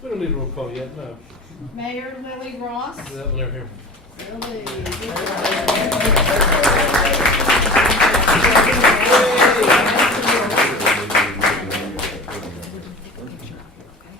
We don't need a roll call yet, no. Mayor Lily Ross. That one over here. Lily.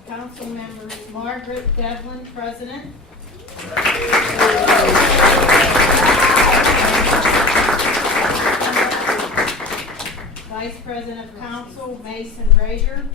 Council members Margaret Devlin, President. Vice President of Council Mason Rager.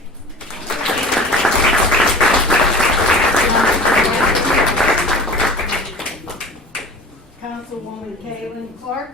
Councilwoman Kaylin Clark.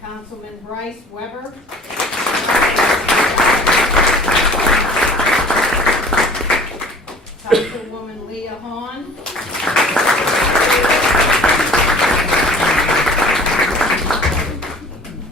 Councilman Bryce Weber. Councilwoman Leah Hahn.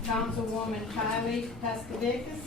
Councilwoman Kylie Pescadicus.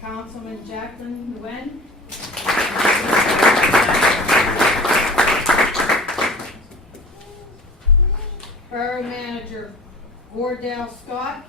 Councilman Jacqueline Nguyen. Borough Manager Wardell Scott.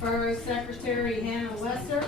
Borough Secretary Hannah Lesser.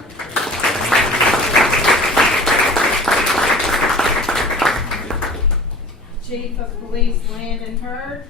Chief of Police Landon Hurd.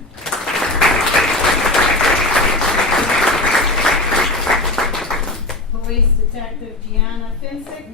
Police Detective Gianna Finsick.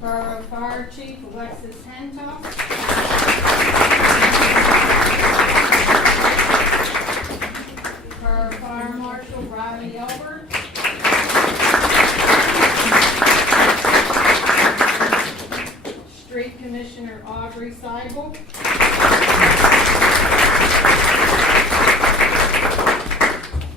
Borough Fire Chief Alexis Hentoff. Borough Fire Marshal Riley Elbert. Street Commissioner Audrey Seibel.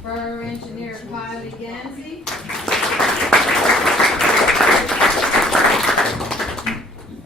Borough Engineer Kylie Gansey.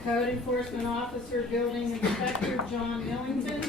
Code Enforcement Officer Building Inspector John Millington.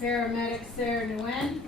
Paramedic Sarah Nguyen.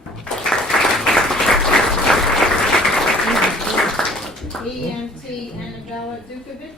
EMT Annabella Dukovic.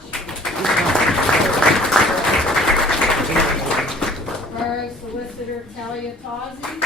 Borough Solicitor Talia Tozzi.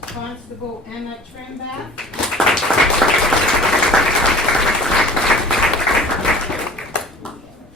Constable Emma Trimbath.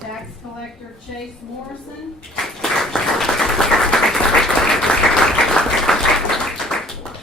Tax Collector Chase Morrison.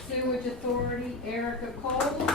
Sewage Authority Erica Cole.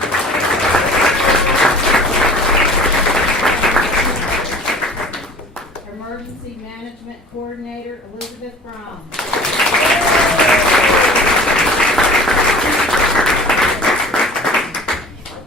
Emergency Management Coordinator Elizabeth Brown.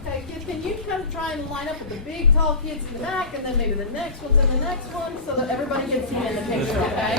Okay, kids, can you kind of try and line up with the big, tall kids in the back, and then maybe the next one's in the next one, so that everybody can see in the picture, okay?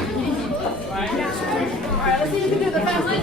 All right, let's see if you can do the fast one.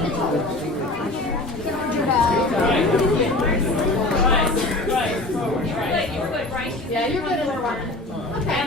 Yeah, you're good in the running. Okay.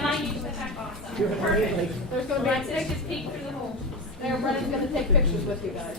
There's going to be Just peek through the hole. Everybody's going to take pictures with you guys.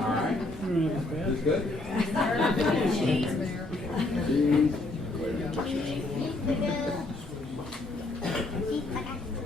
Alright. This good?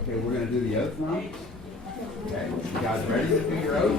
Okay, we're going to do the oath now. Okay, you guys ready to do your oath?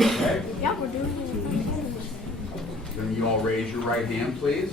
Okay. Yeah, we're doing it. Then you all raise your right hand, please.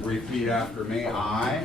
Repeat after me. I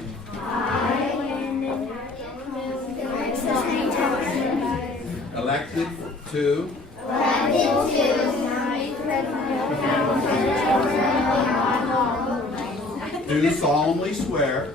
elected to do solemnly swear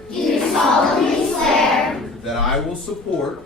that I will support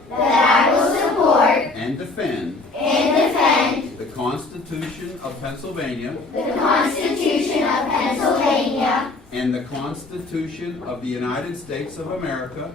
and defend the Constitution of Pennsylvania and the Constitution of the United States of America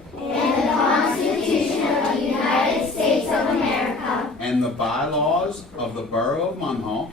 and the bylaws of the Borough of Munhall.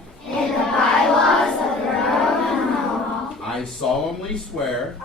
I solemnly swear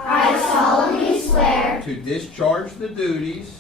to discharge the duties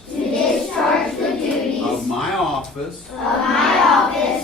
of my office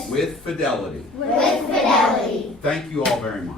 with fidelity. Thank you all very much.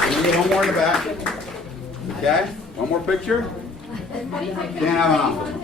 Can we get one more in the back? Okay, one more picture? Can't have an office.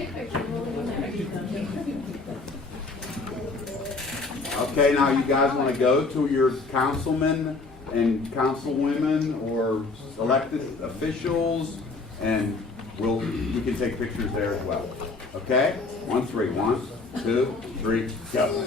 Okay, now you guys want to go to your councilmen and councilwomen or elected officials, and we can take pictures there as well. Okay? 1, 3. 1, 2, 3, go.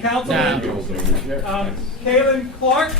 Councilman, Kaylin Clark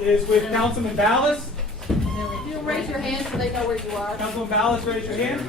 is with Councilman Ballas. You raise your hand so they know where you are. Councilman Ballas, raise your hand.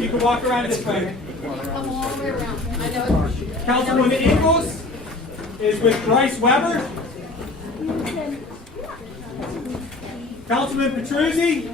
You can walk around this way. Come all the way around. I know it's. Councilwoman Ingalls is with Bryce Weber. Councilman Petruzzi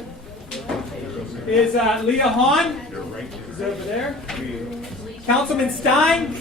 is Leah Hahn. Is over there. Councilman Stein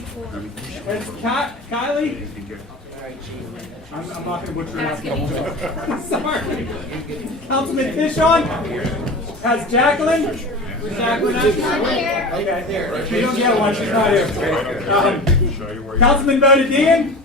is Kylie. I'm not going to butcher it. Sorry. Councilman Fishon has Jacqueline. Where's Jacqueline? Okay, there. You don't get one. She's not here. Councilman Bodadian.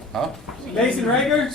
Mason Rager.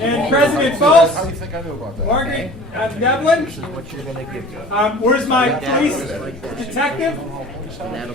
And President Fultz. How do you think I knew about that? Margaret Devlin. Where's my police detective?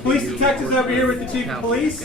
Police detective's over here with the chief of police.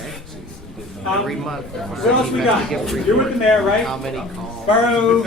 What else we got? You're with the mayor, right? How many calls? Borough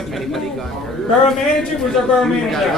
manager? Where's our borough manager?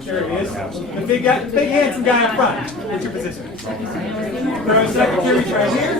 There he is. The big handsome guy in front. What's your position? Borough secretary's right here.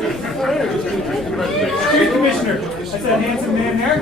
Street commissioner. That's that handsome man there.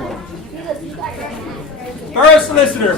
Borough solicitor.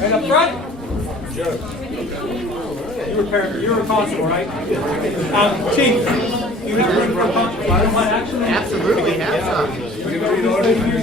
Right up front. You were constable, right? Chief. You have room for a action? Absolutely, we have some.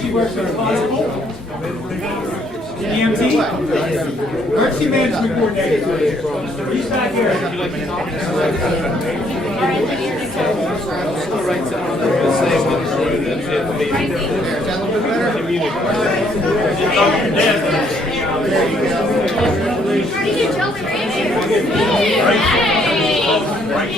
She works for a constable. EMT. Emergency management coordinator. He's back here.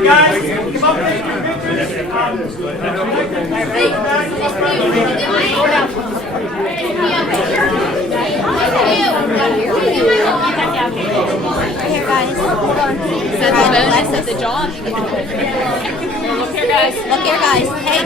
Guys, come up and take your pictures. Here, guys. Hold on. That's the job. Look here, guys. Look here, guys. Hey,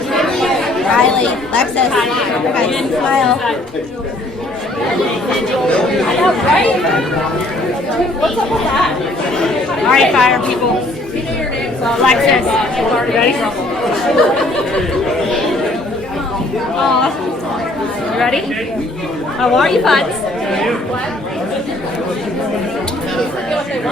Riley, Lexus. Guys, smile. I know, right? What's up with that? All right, fire people. Alexis, ready? You ready? How are you, buds? Is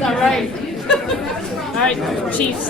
that right? All right, Chiefs.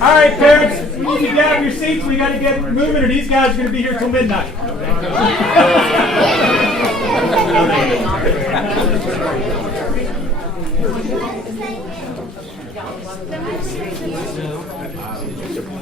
All right, parents, move together. grab your seats. We got to get moving, or these guys are going to be here till midnight.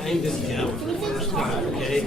Bang this down for the first time, okay?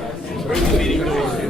Bring the meeting to order.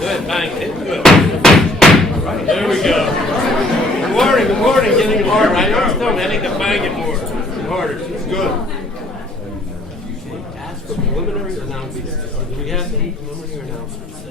Good, bang it, good. All right, there we go. Good morning, getting harder. I always tell them I need to bang it more. Harder, it's good. Ask for preliminary announcements. Or do we have any preliminary announcements?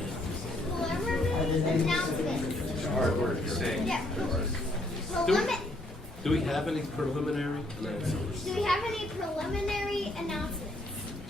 Do we have any preliminary announcements? Do we have any preliminary announcements?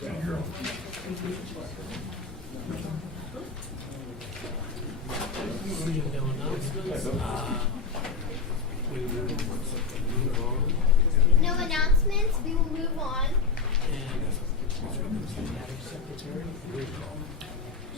No announcements. No announcements. We will move on.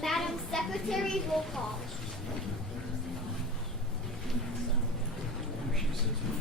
Madam Secretary, roll call.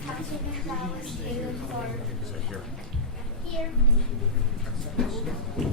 Councilman Dallas Taylor Clark. Here.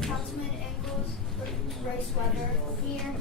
Councilman Ingalls Bryce Weber. Here.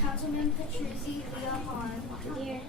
Councilman Petruzzi Leah Hahn. Here.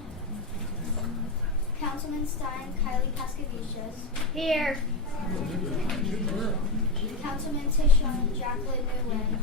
Councilman Stein Kylie Pascavicius. Here. Councilman Tishon Jacqueline Newland.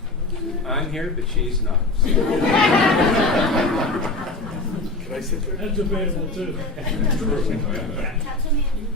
I'm here, but she's not. Can I sit there? That's available too. Councilman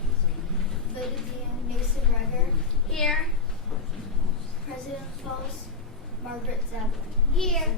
Vivian Mason Reger. Here. President Falls Margaret Zeb. Here.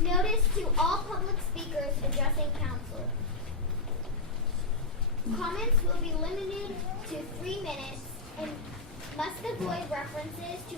Notice to all public speakers addressing council. Comments will be limited to 3 minutes and must avoid references to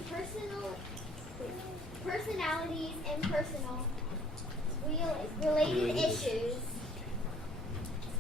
personalities and personal related issues.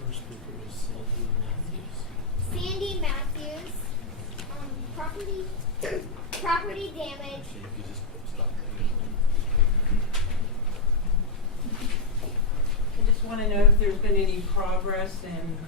First speaker is Sandy Matthews, property damage. I just want to know if there's been any progress in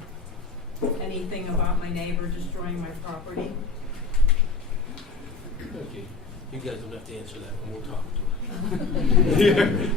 anything about my neighbor destroying my property. Okay, you guys don't have to answer that when we'll talk to her.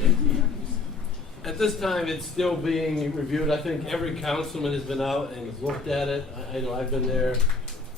At this time, it's still being reviewed. I think every councilman has been out and looked at it. I know I've been there,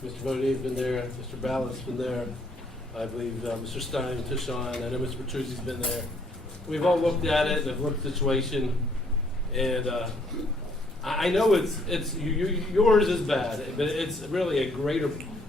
Mr. Bodie's been there, Mr. Ballas been there. I believe Mr. Stein, Tishon, I know Mr. Petruzzi's been there. We've all looked at it and have looked at the situation. And I know yours is bad, but it's really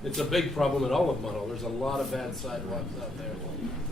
it's a big problem in all of Munhall. There's a lot of bad sidewalks out there.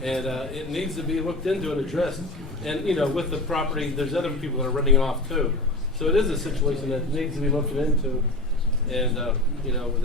And it needs to be looked into and addressed. And, with the property, there's other people that are running off too. So it is a situation that needs to be looked into. And, the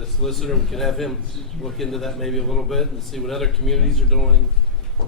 solicitor, we could have him look into that maybe a little bit and see what other communities are doing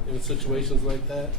in situations like that.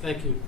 Thank you.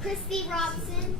Christy Robson.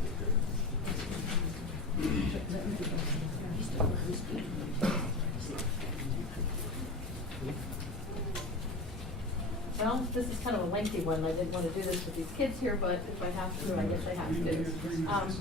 Well, this is kind of a lengthy one. I didn't want to do this with these kids here, but if I have to, I guess I have to.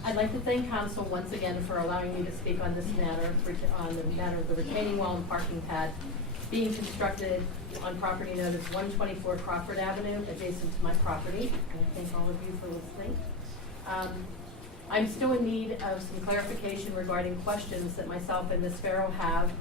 I'd like to thank council once again for allowing me to speak on this matter, on the matter of the retaining wall and parking pad being constructed on property known as 124 Crawford Avenue, adjacent to my property. And I thank all of you for listening. I'm still in need of some clarification regarding questions that myself and Ms. Farrow have,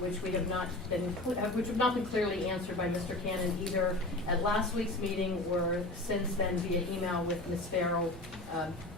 which have not been clearly answered by Mr. Cannon either at last week's meeting or since then via email with Ms. Farrow,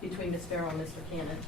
between Ms. Farrow and Mr. Cannon.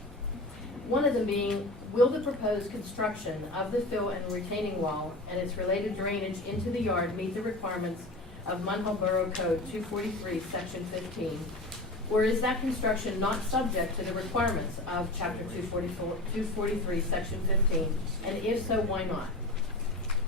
One of them being, will the proposed construction of the fill and retaining wall and its related drainage into the yard meet the requirements of Munhall Borough Code 243, Section 15? Or is that construction not subject to the requirements of Chapter 243, Section 15? And if so, why not?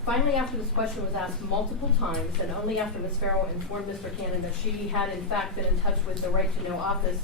Finally, after this question was asked multiple times, and only after Ms. Farrell informed Mr. Cannon that she had in fact been in touch with the Right to Know office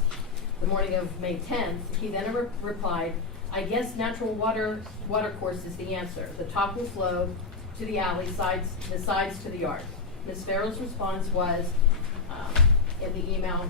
the morning of May 10th, he then replied, I guess natural water course is the answer. The top will flow to the alley, the sides to the yard. Ms. Farrell's response was, in the email,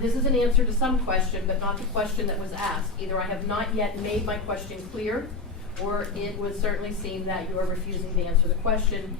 this is an answer to some question, but not the question that was asked. Either I have not yet made my question clear, or it would certainly seem that you are refusing to answer the question.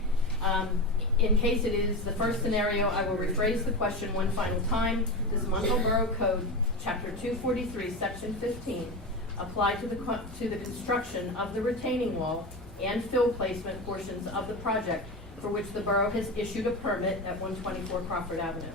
In case it is the first scenario, I will rephrase the question one final time. Does Munhall Borough Code, Chapter 243, Section 15, apply to the construction of the retaining wall and fill placement portions of the project for which the borough has issued a permit at 124 Crawford Avenue?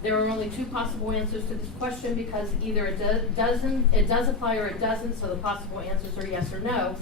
There are only two possible answers to this question, because either it does apply or it doesn't, so the possible answers are yes or no.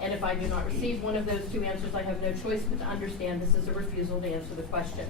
And if I do not receive one of those two answers, I have no choice but to understand this is a refusal to answer the question.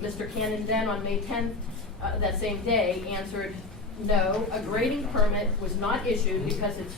Mr. Cannon then, on May 10th, that same day, answered, no, a grading permit was not issued because it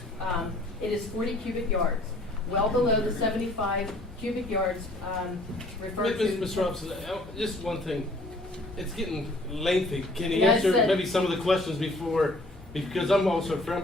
is 40 cubic yards, well below the 75 cubic yards referred to. Mr. Robson, just one thing. It's getting lengthy. Can you Yes, answer maybe some of the questions before? Because I'm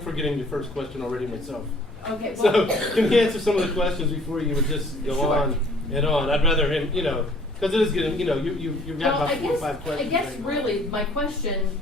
forgetting your first question already myself. Okay, well, So can you answer some of the questions before you would just go on and on? I'd rather him, because it is getting, you've got about 4 or 5 questions. I guess really my question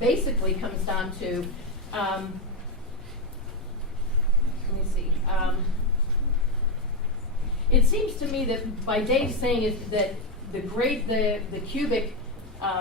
basically comes down to, let me see. It seems to me that by Dave saying it, that the cubic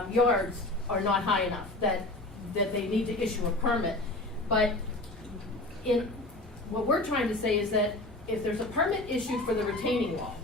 yards are not high enough, that they need to issue a permit. But what we're trying to say is that if there's a permit issued for the retaining wall,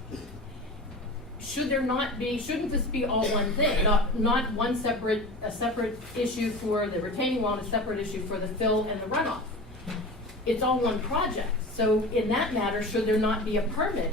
shouldn't this be all one thing? Not a separate issue for the retaining wall and a separate issue for the fill and the runoff. It's all one project. So in that matter, should there not be a permit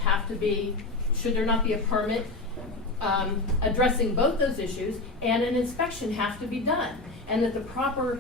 addressing both those issues, and an inspection have to be done, and that the proper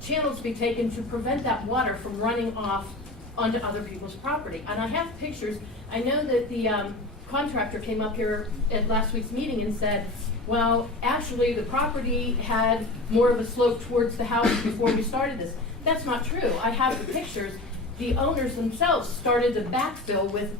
channels be taken to prevent that water from running off onto other people's property? And I have pictures. I know that the contractor came up here at last week's meeting and said, well, actually the property had more of a slope towards the house before we started this. That's not true. I have the pictures. The owners themselves started to backfill with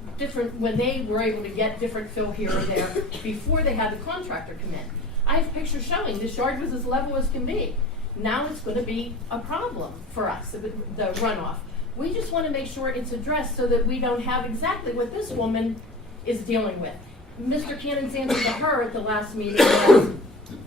when they were able to get different fill here or there before they had the contractor come in. I have pictures showing this yard was as level as can be. Now it's going to be a problem for us, the runoff. We just want to make sure it's addressed so that we don't have exactly what this woman is dealing with. Mr. Cannon's answer to her at the last meeting was,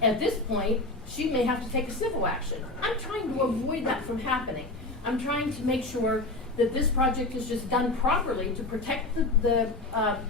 at this point, she may have to take a civil action. I'm trying to avoid that from happening. I'm trying to make sure that this project is just done properly to protect the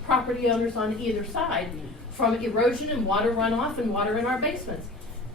property owners on either side from erosion and water runoff and water in our basements.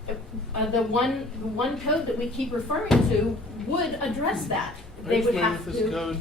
The one code that we keep referring to would address that. They would have to. This code,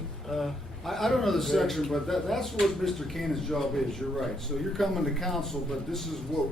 I don't know the section, but that's what Mr. Cannon's job is, you're right. So you're coming to council, but this is what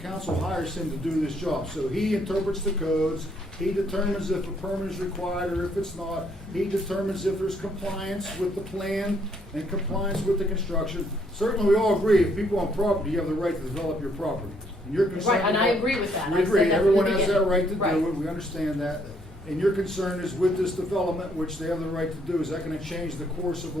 council hires him to do this job. So he interprets the codes, he determines if a permit is required or if it's not, he determines if there's compliance with the plan and compliance with the construction. Certainly we all agree, if people own property, you have the right to develop your property. And you're concerned Right, and I agree with that. We agree, everyone has that right to Right. do it, we understand that. And your concern is with this development, which they have the right to do, is that gonna change the course of the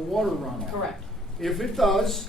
water runoff? Correct. If it does,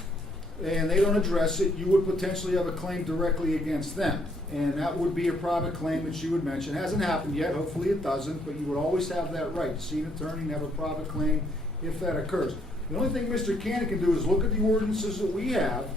and they don't address it, you would potentially have a claim directly against them. And that would be a private claim that you would mention. Hasn't happened yet, hopefully it doesn't, but you would always have that right to see an attorney and have a private claim if that occurs. The only thing Mr. Cannon can do is look at the ordinances that we have,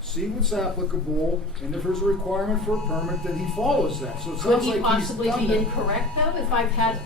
see what's applicable, and if there's a requirement for a permit, then he follows that. So it Could sounds he like he's possibly done be that. incorrect though, if I've had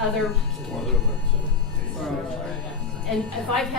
other, and if I've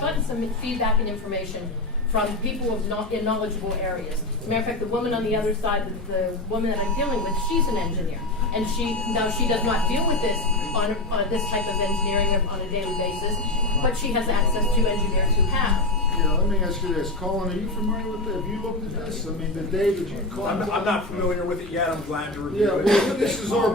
gotten some feedback and information from people in knowledgeable areas. As a matter of fact, the woman on the other side, the woman that I'm dealing with, she's an engineer. And she does not deal with this on this type of engineering on a daily basis, but she has access to engineers who have. Yeah, let me ask you this, Colin, are you familiar with that? Have you looked at this? I mean, the Dave, did you call? I'm not familiar with it yet, I'm glad to review Yeah, it. well, this is our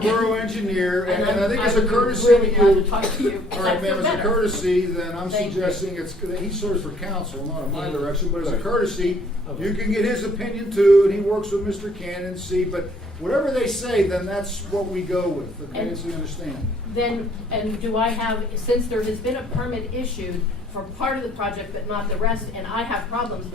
borough engineer, and I think as a I'm courtesy really to glad you. to talk to you. All right, ma'am, as a Better. courtesy, then I'm Thank you. suggesting he serves for council, not in my direction, but as a courtesy, you can get his opinion too, and he works with Mr. Cannon, see, but whatever they say, then that's what we go with, okay, And- so you understand. Then, and do I have, since there has been a permit issued for part of the project but not the rest, and I have problems,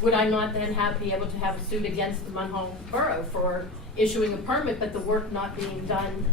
would I not then be able to have a suit against the Munhall Borough for issuing a permit but the work not being done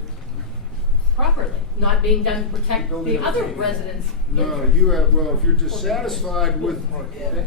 properly, not being done to protect the other residents? No, you have, well, if you're dissatisfied with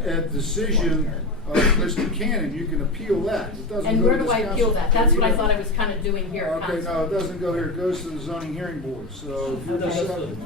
a decision of Mr. Cannon, you can appeal that. It doesn't And go where to do this I council. appeal that? That's what I thought I was kind of doing here at Okay, council. no, it doesn't go here, it goes to the zoning hearing board, so if you're dissatisfied.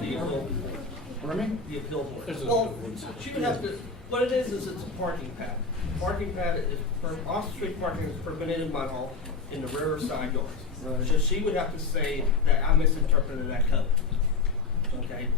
Pardon me? The appeal board. There's a- Well, she would have to, what it is it's a parking pad. Parking pad is, off-street parking is permitted in Munhall in the rear side yards. Right. So she would have to say that I misinterpreted that code. Okay?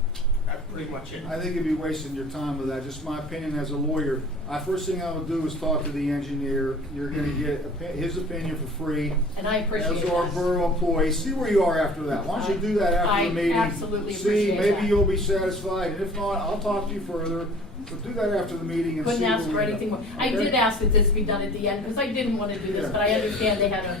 That's pretty much it. I think you'd be wasting your time with that, just my opinion as a lawyer. First thing I would do is talk to the engineer, you're gonna get his opinion for free. And I appreciate As our that. borough employee, see where you are after that, why don't you do that after the meeting? I absolutely See, appreciate maybe that. you'll be satisfied, and if not, I'll talk to you further, but do that after the meeting and see Couldn't where ask we for go. anything more. I Okay? did ask that this be done at the end, because I didn't want to do this, Yeah. but I understand they had a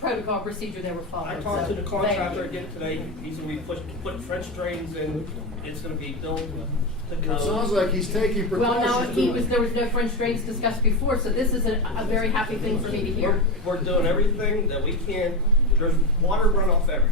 protocol procedure they were following. I talked to the so contractor thank you. again today. He's gonna be putting French drains in. It's gonna be built to It code. sounds like he's taking Well, now, precautions. there was no French drains discussed before, so this is a very happy thing for me to hear. We're doing everything that we can. There's water runoff everywhere.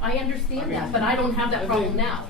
I understand that, but I don't have that problem now.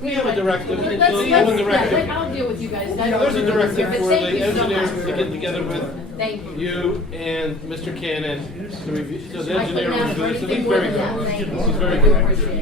We have a directive, we Let's- have a yeah, directive. I'll deal with you guys. Yeah, there's a directive for Thank the you so engineers much. to get together with Thank you. you and Mr. Cannon to review, so the I couldn't engineer will ask do for this, so anything he's more very than that. good. Thank you. He's very I do good. appreciate it.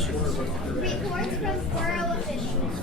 Reports from borough officials.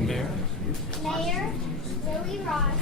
Mayor? Mayor Lily Ross,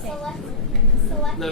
select. No.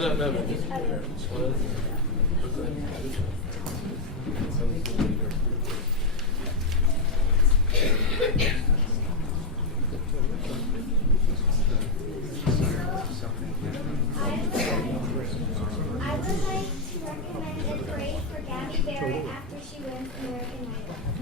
I would like to recommend a parade for Gabby Barrett after she wins American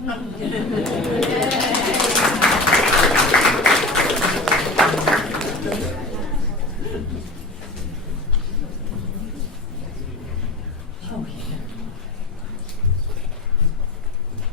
Idol.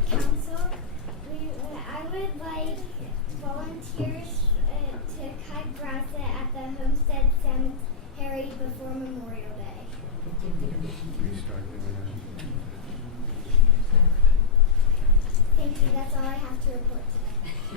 Council, I would like volunteers to cut grass at the Homestead Cemetery before Memorial Day. Thank you, that's all I have to report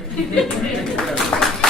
today.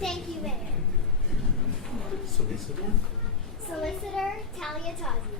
Thank you, Mayor. Solicitor Talia Tazi.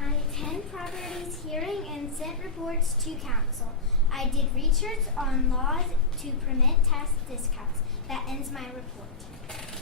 I attend properties hearing and sent reports to council. I did research on laws to permit tax discounts. That ends my report.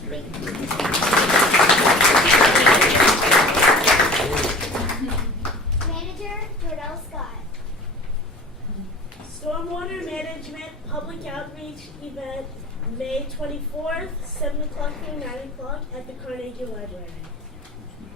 Thank you. Manager Jordell Scott. Stormwater Management Public Outreach Event, May 24th, 7 o'clock through 9 o'clock at the Carnegie Library.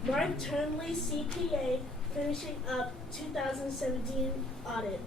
Mark Turnley, CPA, finishing up 2017 audit.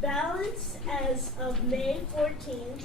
Balance as of May 14th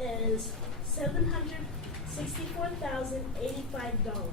is $764,085.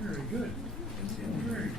Very good. Very good.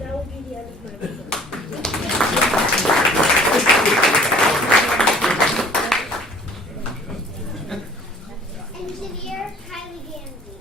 That will be the end of my report. Engineer Kylie Gamby.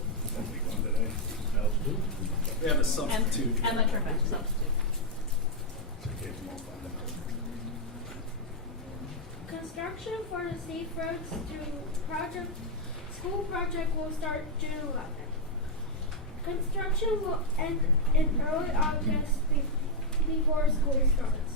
We have a substitute. And let her back, substitute. Construction for the Safe Roads school project will start June 11th. Construction will end in early August before school starts.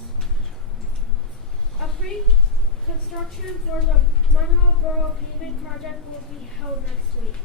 A pre-construction for the Munhall Borough paving project will be held next week.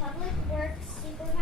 Public Works Supervisor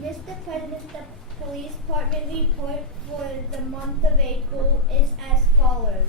Mr. President, the police department report for the month of April is as follows.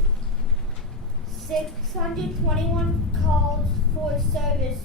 621 calls for service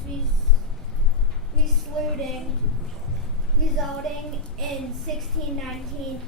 resulting in 619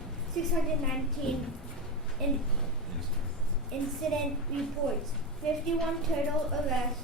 incident reports, 51 total arrests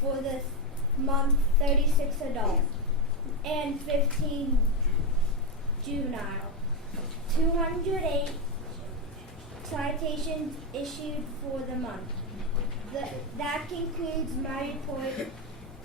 for the month, 36 adult, and 15 juvenile. 208 citations issued for the month. That concludes my report.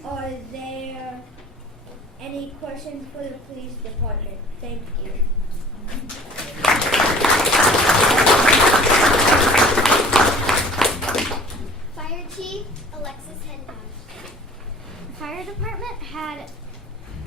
Are there any questions for the police department? Thank you. Fire Chief Alexis Henhouse. The fire department had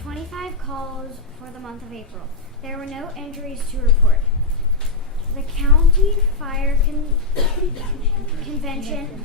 25 calls for the month of April. There were no injuries to report. The county fire convention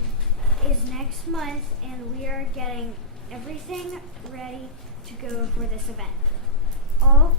is next month, and we are getting everything ready to go for this event. All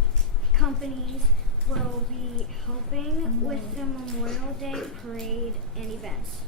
companies will be helping with the Memorial Day parade and events.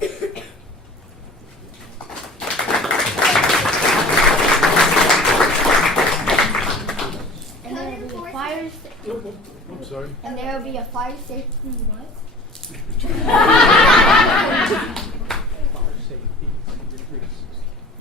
And there will be a fire. I'm sorry. And there will be a fire safety what?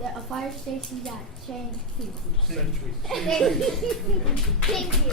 A fire station that changed people. Centuries. Thank you.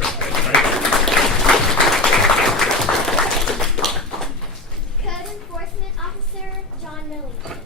Code Enforcement Officer John Millington.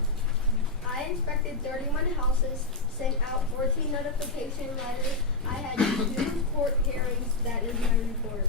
I inspected 31 houses, sent out 14 notification letters. I had 2 court hearings. That is my report.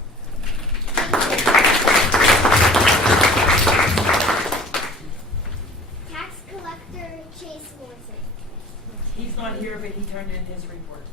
Tax Collector Chase Wilson. He's not here, but he turned in his report.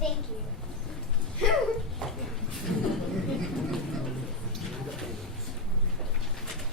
Thank you.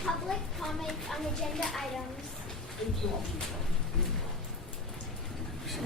Public comments on agenda items.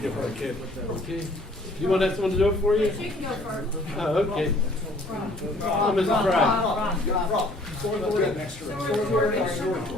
Give her a kid. Okay. You want to have someone to do it for you? You can go first. Oh, okay. Oh, Mrs. Fry.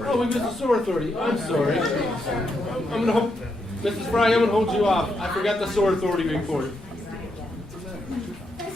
Oh, we missed the sewer authority. I'm sorry. I'm gonna hold, Mrs. Fry, I'm gonna hold you off. I forgot the sewer authority report. The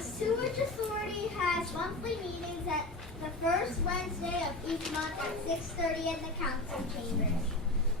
Sewage Authority has monthly meetings at the first Wednesday of each month at 6:30 in the council chambers.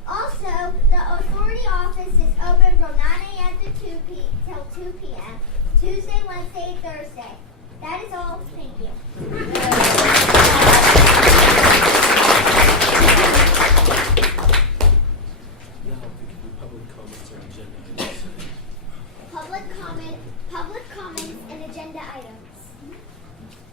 Also, the authority office is open from 9 a.m. to 2 p.m. Tuesday, Wednesday, Thursday. That is all. Thank you. Now we can do public comments on agenda items. Public comments and agenda items.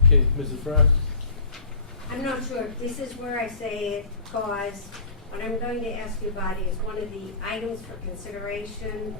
Okay, Mrs. Fry. I'm not sure. This is where I say it because what I'm going to ask you about is one of the items for consideration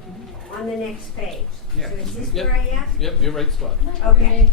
on the next page. Yeah. So is this Yep. where I ask? Yep, you're right spot. Okay.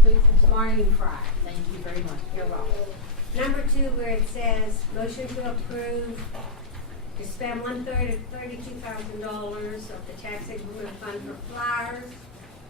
Marnie Fry. Thank you very much. You're welcome. Number 2, where it says, motion to approve to spend 1/3 of $32,000 of the tax increment fund for flowers,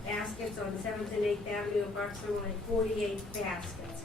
baskets on 7th and 8th Avenue, approximately 48 baskets.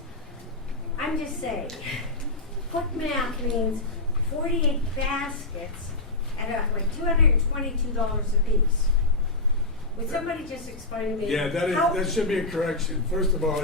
I'm just saying, quick math means 48 baskets at like $222 a piece. Would somebody just explain to me? Yeah, that should be a correction. First of all,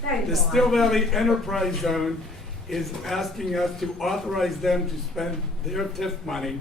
Thank the you. Still Valley Enterprise Zone is asking us to authorize them to spend their TIF money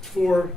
for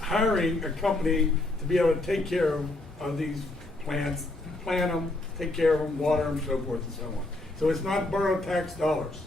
hiring a company to be able to take care of these plants, plant them, take care of them, water them, so forth and so on. So it's not borough tax dollars.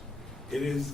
It is,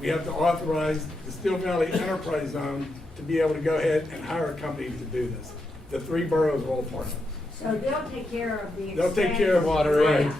we have to authorize the Still Valley Enterprise Zone to be able to go ahead and hire a company to do this. The 3 boroughs are all part of it. So they'll take care of the They'll take care of water, right.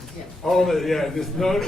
All the, it's not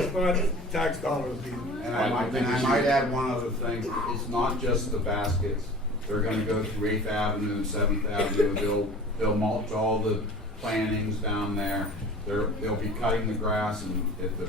tax dollars either. And I might add one other thing, it's not just the baskets. They're gonna go through 8th Avenue and 7th Avenue, they'll mulch all the plantings down there. They'll be cutting the grass and at the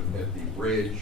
bridge,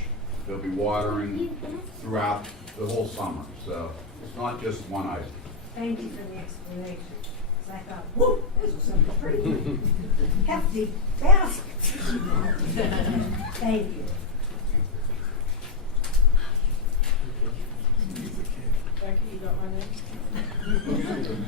they'll be watering throughout the whole summer. So it's not just one item. Thank you for the explanation. I thought, whoop, this was some pretty hefty baskets. Thank you. Becky, you got my name?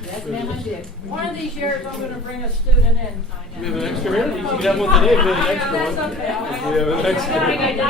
Yes, ma'am, I did. One of these years, I'm gonna bring a student in. We have an extra here? You can have one today, we have an extra one. That's okay. We have an extra. I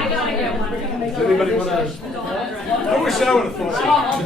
gotta get one. Does anybody want to? I wish I would have thought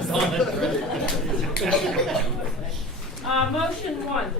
Motion one.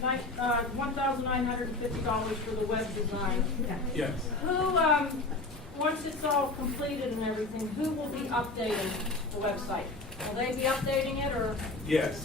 $1,950 for the web design. Yes. Who, once it's all completed and everything, who will be updating the website? Will they be updating it, or? Yes,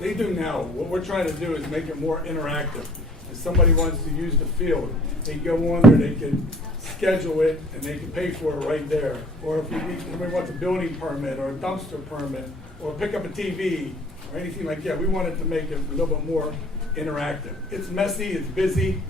they do now. What we're trying to do is make it more interactive. If somebody wants to use the field, they go on there, they can schedule it, and they can pay for it right there. Or if somebody wants a building permit, or a dumpster permit, or pick up a TV, or anything like that, we wanted to make it a little bit more interactive. It's messy, it's busy.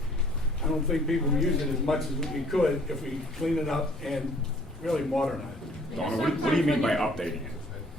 I don't think people use it as much as we could if we clean it up and really modernize it. Donna, what do you mean by updating it?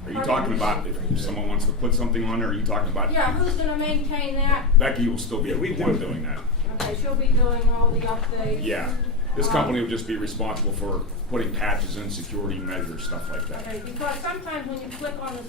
Are you talking about if someone wants to put something on there, or are you talking about? Yeah, who's gonna maintain that? Becky will still be the one doing that. Okay, she'll be doing all the updates. Yeah, this company will just be responsible for putting patches in, security measures, stuff like that. Okay, because sometimes when you click on the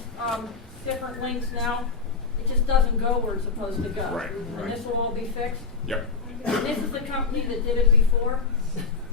different links now, it just doesn't go where it's supposed to go. Right, And right. this will all be fixed? Yep. And this is the company that did it before?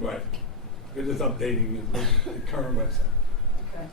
Right. They're just updating the current website. Okay.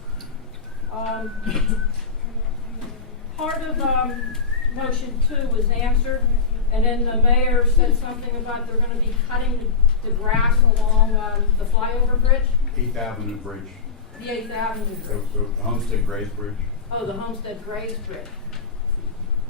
Part of motion 2 was answered, and then the mayor said something about they're gonna be cutting the grass along the flyover bridge, 8th Avenue Bridge, the 8th Avenue Bridge. the Homestead Grace Bridge. Oh, the Homestead Grays Bridge.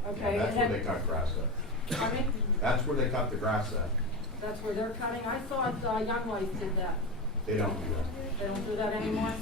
Okay. Yeah, that's and where that- they cut grass at. Pardon me? That's where they cut the grass at. That's where they're cutting? I thought Young Life did that. They don't do that. They don't do that anymore?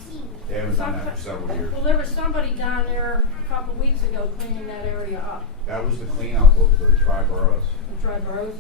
They haven't done that for several years. Well, there was somebody down there a couple of weeks ago cleaning that area up. That was the cleanup of the tri-boroughs. The Tri-Boroughs?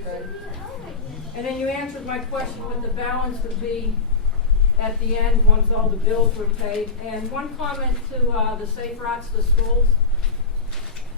Okay. And then you answered my question what the balance would be at the end once all the bills were paid. And one comment to the Safe Routes to Schools.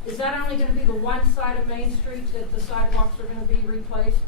Is that only gonna be the one side of Main Street that the sidewalks are gonna be replaced?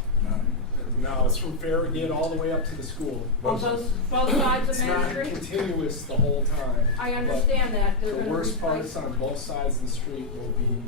No, it's from Farragut all the way up to the school. On both sides of It's Main not Street? continuous the whole time. I understand that. They're The gonna worst replace- parts on both sides of the street will be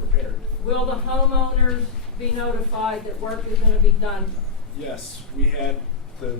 repaired. Will the homeowners be notified that work is gonna be done? Yes, we had the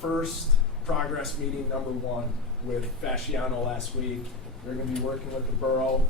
first progress meeting, number 1, with Fasciano last week. They're gonna be working with the borough,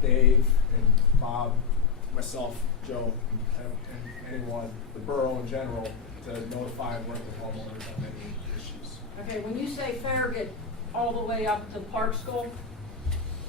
Dave and Bob, myself, Joe, and anyone, the borough in general, to notify and work with homeowners on any issues. Okay, when you say Farragut all the way up to Park School,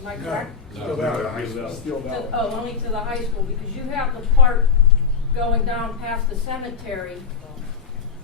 am I correct? Still there. Still valid. Oh, only to the high school, because you have the part going down past the cemetery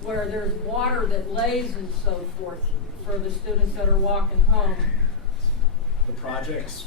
where there's water that lays and so forth for the students that are walking home. The projects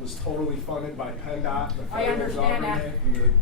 was totally funded by PennDOT, the I federal understand that. government, and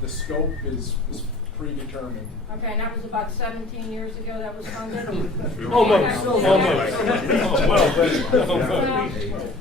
the scope is predetermined. Okay, and that was about 17 years ago that was funded? Almost.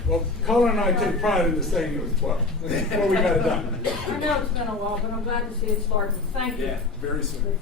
Well, Colin and I take pride in the saying it was 12, before we got it done. I know it's been a while, but I'm glad to see it started. Thank you. Yeah, very soon.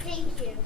Thank you.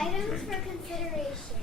Items for consideration.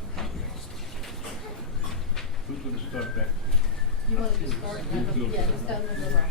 Who's going to start that? You want to just start? Yeah, just down the row.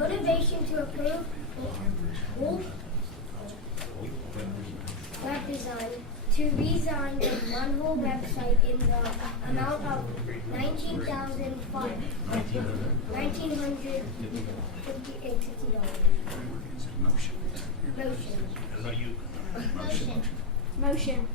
Motivation to approve web design to redesign the Munhall website in the amount of $19,500. Motion. Motion.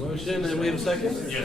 Motion, and we have a second? You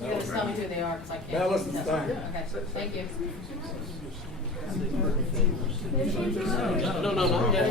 gotta tell me who they are, because I can't. Now listen, Stein. Okay, thank you. No, not yet.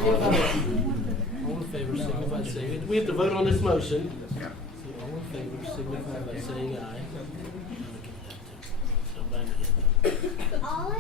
All in favor, signify by saying, we have to vote on this motion. So all in favor, signify by saying aye. All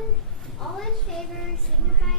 in favor, signify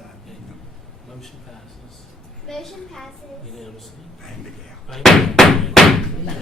that. Motion passes Motion passes. unanimously. Bang the gal. Thank you.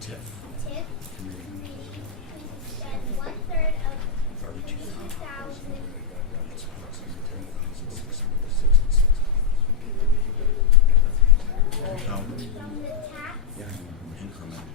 Tip. Spend 1/3 of 32,000 from the tax increment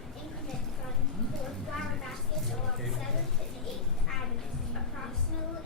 fund for flower baskets along 7th and 8th Avenues, approximately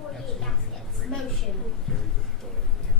48 baskets. Motion.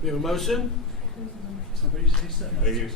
We have a motion? Somebody say something.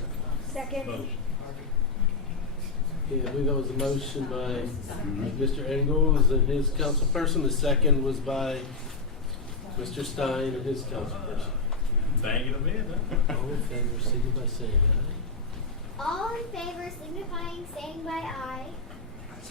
Second. Yeah, I believe that was a motion by Mr. Engels and his councilperson. The second was by Mr. Stein and his councilperson. Banging them in, huh? All in favor, signify by saying aye. All in favor signifying saying by aye.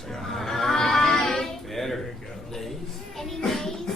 Aye. Better. Nays? Any nays?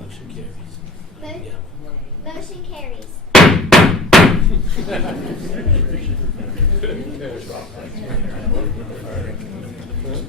Motion carries. Mo- Motion carries.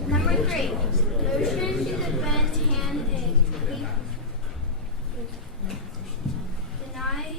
Number 3, motion to defend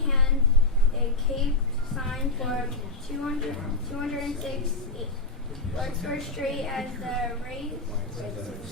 hand a cape sign for 206 Larkspur Street as the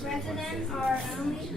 residents are only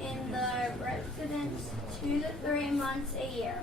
in the residence 2 to 3 months a year.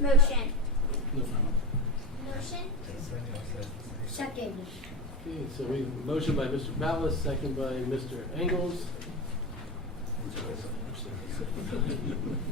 Motion. Motion? Second. Okay, so we, motion by Mr. Ballas, second by Mr. Engels.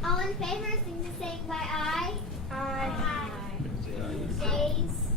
All in favor, signify saying by aye. Aye. Nays?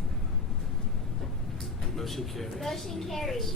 Motion carries. Motion carries.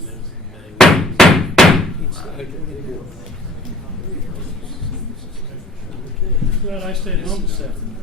Glad I stayed home this afternoon.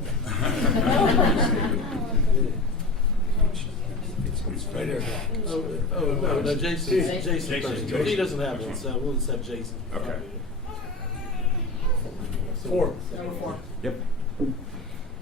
It's right there. Oh, no, Jason first. He doesn't have one, so we'll just have Jason. Okay. 4. Yep.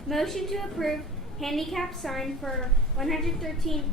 Motion to approve handicap sign for 113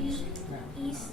East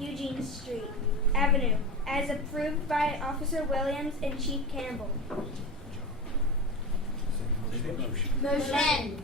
Eugene Street Avenue, as approved by Officer Williams and Chief Campbell. Motion.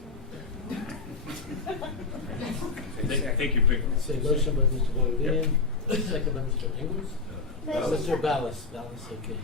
Take your pick. Say motion by Mr. Bodine, second by Mr. Engels. Mr. Ballas, okay.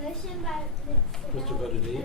Motion by Mr. Bodine,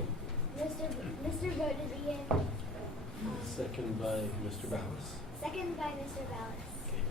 Mr. Bodine. second by Mr. Ballas. Second by Mr. Ballas. Okay,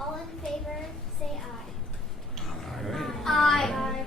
All in favor, say aye. Aye. Aye.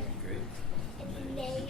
Any nays?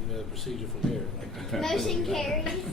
You know the procedure from here. Motion carries.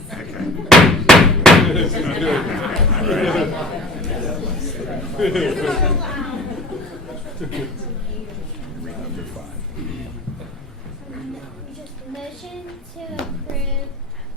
Motion to approve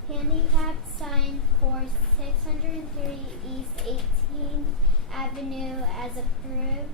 handicap sign for 603 East 18th Avenue as approved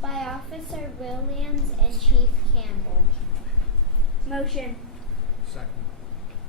by Officer Williams and Chief Campbell. Motion.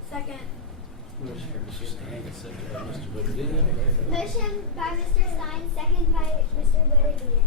Second. Motion by Mr. Stein, second by Mr. Bodine. Motion by Mr. Stein, second by Mr. Bodine.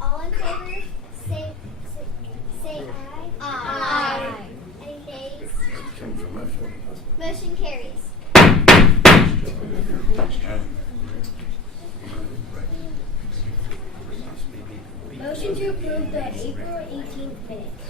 All in favor, say aye. Aye. Any nays? Motion carries. Motion to approve the April 18th minutes.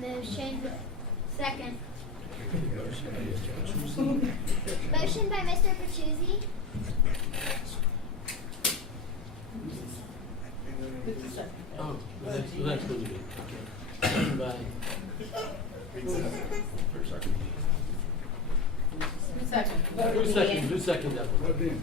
Motion. Second. Motion by Mr. Petrucci. Oh, the next one you did. Okay. Second by. Who second that one?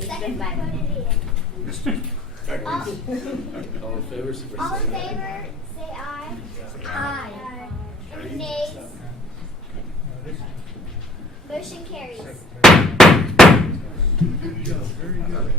Second by Bodine. All in favor, say All in favor, say aye. Aye. Any nays? Motion carries.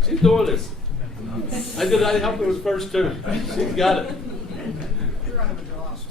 She's doing this. I helped her with first too. She's got it.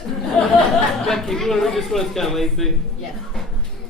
Becky, you wanna read this one? It's kinda lengthy. Yes.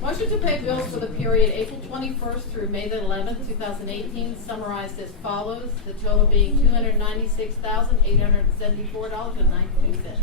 Motion to pay bills for the period April 21st through May the 11th, 2018, summarized as follows, the total being $296,874.92.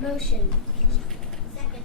Motion. Second.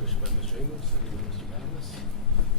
Motion by Mr. Ingles, second by Mr. Ballas.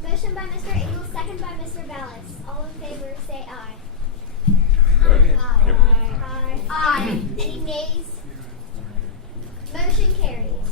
Motion by Mr. Ingles, second by Mr. Ballas. All in favor, say aye. Aye. Aye. Aye. Any nays? Motion carries.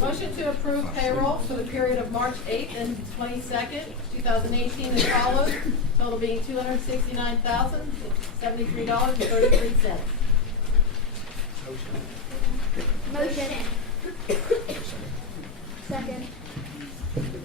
Motion to approve payroll for the period of March 8th and 22nd, 2018 as follows, total being $269,073.33. Motion. Second.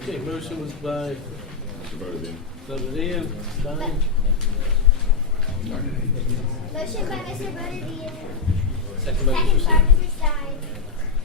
Okay, motion was by Stein. Motion by Mr. Butterbean. Second by Mr. Second by Stein. Mr. Stein.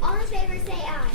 All in favor, say aye.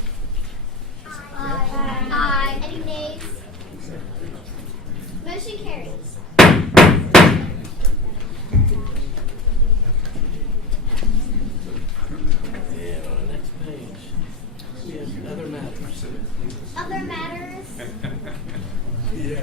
Aye. Aye. Any nays? Motion carries. Yeah, on the next page, we have other matters. Other matters? Yeah.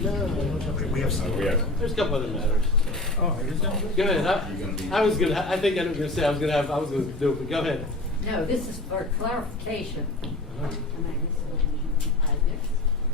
No, We have some. there's a couple other matters. Oh, is that? Go ahead. I was gonna do it, but go ahead. No, this is for clarification.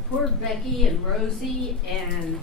Poor Becky and Rosie and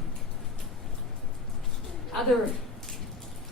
other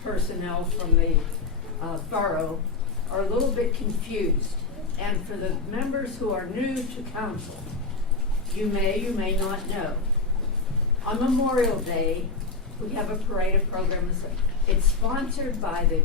personnel from the borough are a little bit confused. And for the members who are new to council, you may not know. On Memorial Day, we have a parade of programs. It's sponsored by the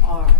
GAR,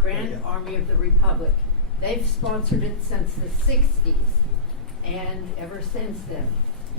Grand Army of the Republic. They've sponsored it since the 60s and ever since then,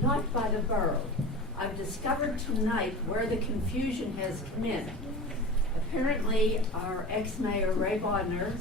not by the borough. I've discovered tonight where the confusion has come in. Apparently, our ex-mayor Ray Bodner,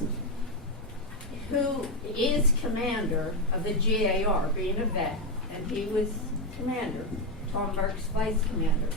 who is commander of the GAR, being a vet, and he was commander, Tom Burke's vice commander.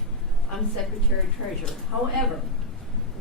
I'm secretary treasurer. However,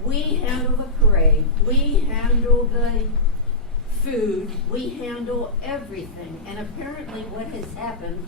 we handle the parade, we handle the food, we handle everything. And apparently what has happened,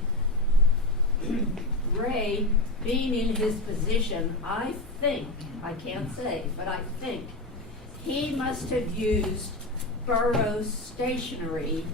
Ray, being in his position, I think, I can't say, but I think, he must have used borough stationery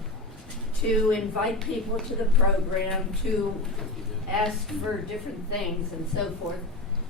to invite people to the program, to ask for different things and so forth.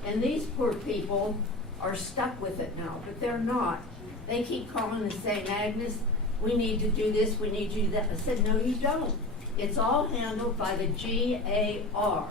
And these poor people are stuck with it now, but they're not. They keep calling and saying, Agnes, we need to do this, we need to do that. I said, no, you don't. It's all handled by the GAR.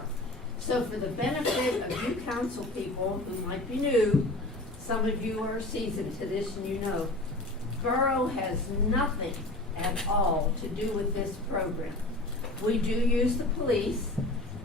So for the benefit of you council people who might be new, some of you are seasoned to this and you know, borough has nothing at all to do with this program. We do use the police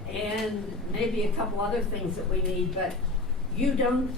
and maybe a couple other things that we need, but you don't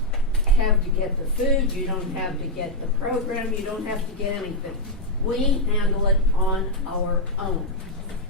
have to get the food, you don't have to get the program, you don't have to get anything. We handle it on our own.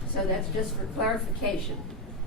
So that's just for clarification.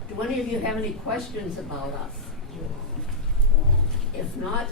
Do any of you have any questions about us? If not,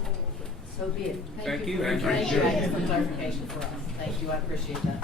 so be it. Thank you for clarification for us. Thank you, I appreciate that.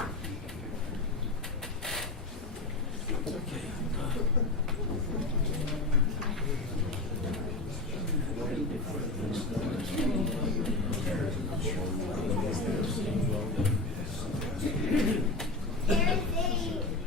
There is a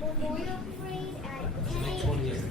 memorial parade at 10 a.m.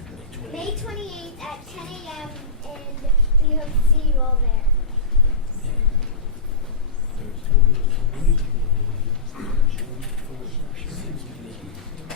May 28th at 10 a.m. and we hope to see you all there.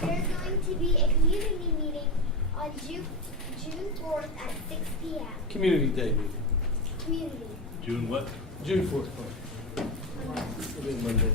There's going to be a community meeting on June 4th at 6 p.m. Community Day meeting. Community. June what? June 4th. It'll be Monday.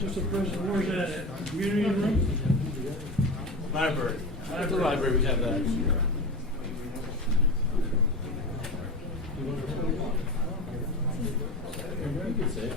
Where's that at? Community room? Library. At the library, we have that. You can say it.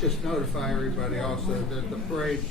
Just notify everybody also that the parade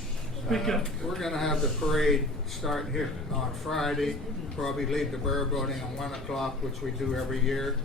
We're gonna have the parade starting here on Friday, probably leave the Borough Building at 1 o'clock, which we do every year,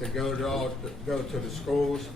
to go to the schools.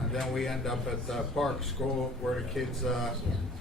And then we end up at the park school where the kids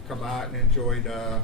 come out and enjoy the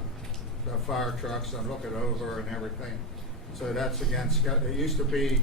fire trucks and look it over and everything. So that's against, it used to be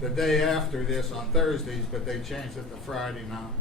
the day after this on Thursdays, but they changed it to Friday now.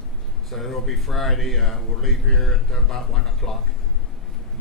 So it'll be Friday, we'll leave here at about 1 o'clock.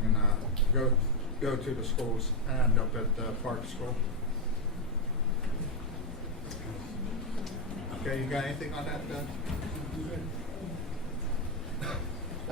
And go to the schools and end up at the park school. Okay, you got anything on that,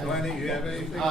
Lenny, you have anything?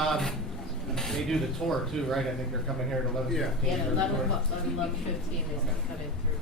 They do the tour too, right? I think they're coming here at 11:15. Yeah, 11:15 they start coming through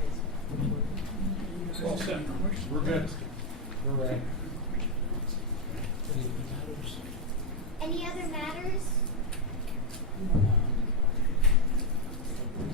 this. Well said. We're good. We're ready. Any other matters?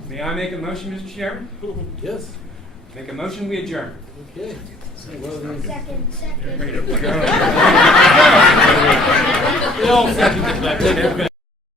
May I make a motion, Mr. Chairman? Yes. Make a motion, we adjourn. Okay. Second. They all second it back.